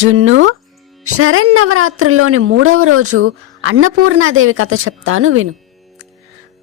జున్ను, శరన్నవరాత్రుల్లోని 3వ రోజు అన్నపూర్ణాదేవి కథ చెప్తాను విను.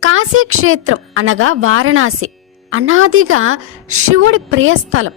కాశీ క్షేత్రం అనగా వారణాసి అనాదిగా శివుడి ప్రియస్థలం.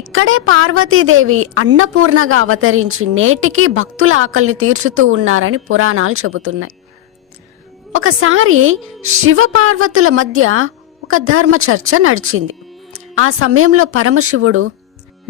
ఇక్కడే పార్వతీదేవి అన్నపూర్ణగా అవతరించి నేటికి భక్తుల ఆకలిని తీర్చుతూ ఉన్నారని పురాణాలు చెబుతున్నాయి. ఒకసారి శివపార్వతుల మధ్య ఒక ధర్మ చర్చ నడిచింది. ఆ సమయంలో పరమశివుడు,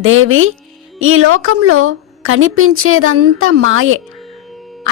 దేవి, ఈ లోకంలో కనిపించేదంతా మాయే,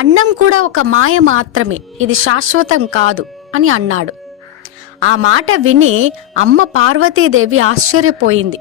అన్నం కూడా ఒక మాయ మాత్రమే, ఇది శాశ్వతం కాదు అని అన్నాడు. ఆ మాట విని అమ్మ పార్వతీదేవి ఆశ్చర్యపోయింది.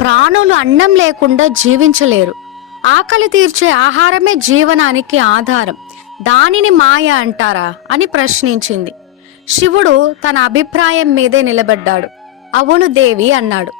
ప్రాణులు అన్నం లేకుండా జీవించలేరు. ఆకలి తీర్చే ఆహారమే జీవనానికి ఆధారం, దానిని మాయ అంటారా అని ప్రశ్నించింది. శివుడు తన అభిప్రాయం మీదే నిలబడ్డాడు. అవును దేవి అన్నాడు.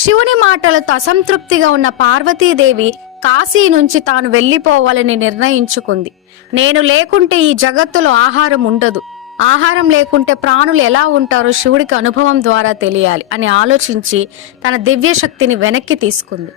శివుని మాటలతో అసంతృప్తిగా ఉన్న పార్వతీదేవి కాశీ నుంచి తాను వెళ్ళిపోవాలని నిర్ణయించుకుంది. నేను లేకుంటే ఈ జగత్తులో ఆహారం ఉండదు, ఆహారం లేకుంటే ప్రాణులు ఎలా ఉంటారో శివుడికి అనుభవం ద్వారా తెలియాలి అని ఆలోచించి తన దివ్య శక్తిని వెనక్కి తీసుకుంది.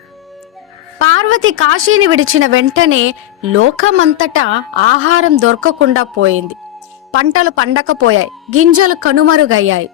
పార్వతి కాశీని విడిచిన వెంటనే లోకమంతటా ఆహారం దొరకకుండా పోయింది. పంటలు పండకపోయాయి, గింజలు కనుమరుగయ్యాయి.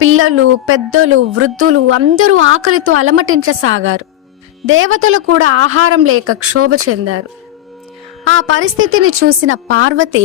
పిల్లలు, పెద్దలు, వృద్ధులు అందరూ ఆకలితో అలమటించసాగారు. దేవతలు కూడా ఆహారం లేక క్షోభ చెందారు. ఆ పరిస్థితిని చూసిన పార్వతి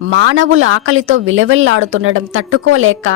మానవుల ఆకలితో విలవిల్లాడుతుండడం తట్టుకోలేక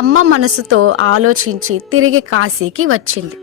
అమ్మ మనసుతో ఆలోచించి తిరిగి కాశీకి వచ్చింది.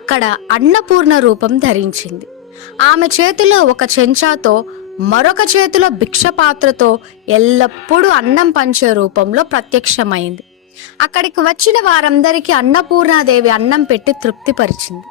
అక్కడ అన్నపూర్ణ రూపం ధరించింది. ఆమె చేతిలో ఒక చెంచాతో, మరొక చేతిలో భిక్షపాత్రతో ఎల్లప్పుడూ అన్నం పంచే రూపంలో ప్రత్యక్షమైంది. అక్కడికి వచ్చిన వారందరికీ అన్నపూర్ణాదేవి అన్నం పెట్టి తృప్తిపరిచింది.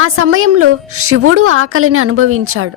ఆ సమయంలో శివుడు ఆకలిని అనుభవించాడు.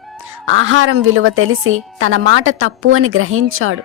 ఆహారం విలువ తెలిసి తన మాట తప్పు అని గ్రహించాడు.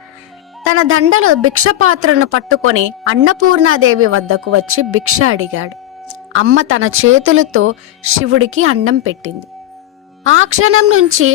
తన దండలో భిక్షపాత్రను పట్టుకొని అన్నపూర్ణాదేవి వద్దకు వచ్చి భిక్ష అడిగాడు. అమ్మ తన చేతులతో శివుడికి అన్నం పెట్టింది. ఆ క్షణం నుంచి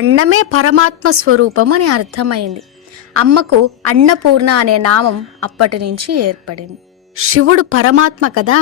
అన్నమే పరమాత్మ స్వరూపం అని అర్థమైంది. అమ్మకు అన్నపూర్ణ అనే నామం అప్పటి నుంచి ఏర్పడింది. శివుడు పరమాత్మ కదా,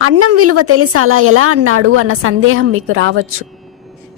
అన్నం విలువ తెలిసి అలా ఎలా అన్నాడు అన్న సందేహం మీకు రావచ్చు.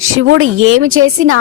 శివుడు ఏమి చేసినా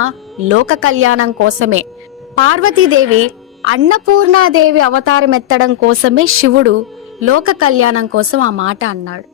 లోక కళ్యాణం కోసమే. పార్వతీదేవి అన్నపూర్ణాదేవి అవతారం ఎత్తడం కోసమే శివుడు లోక కళ్యాణం కోసం ఆ మాట అన్నాడు.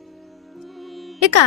ఇక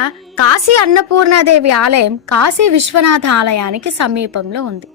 కాశీ అన్నపూర్ణాదేవి ఆలయం కాశీ విశ్వనాథ ఆలయానికి సమీపంలో ఉంది.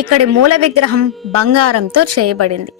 ఇక్కడి మూల విగ్రహం బంగారంతో చేయబడింది.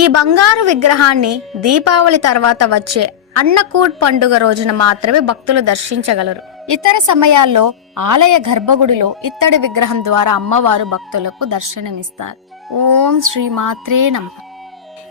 ఈ బంగారు విగ్రహాన్ని దీపావళి తర్వాత వచ్చే అన్నకూట్ పండుగ రోజున మాత్రమే భక్తులు దర్శించగలరు. ఇతర సమయాల్లో ఆలయ గర్భగుడిలో ఇత్తడి విగ్రహం ద్వారా అమ్మవారు భక్తులకు దర్శనమిస్తారు. ఓం శ్రీ మాత్రే నమః.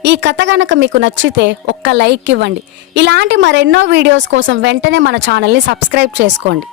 ఈ కథ గనక మీకు నచ్చితే ఒక్క లైక్ ఇవ్వండి. ఇలాంటి మరెన్నో వీడియోస్ కోసం వెంటనే మన ఛానల్ని సబ్స్క్రైబ్ చేసుకోండి.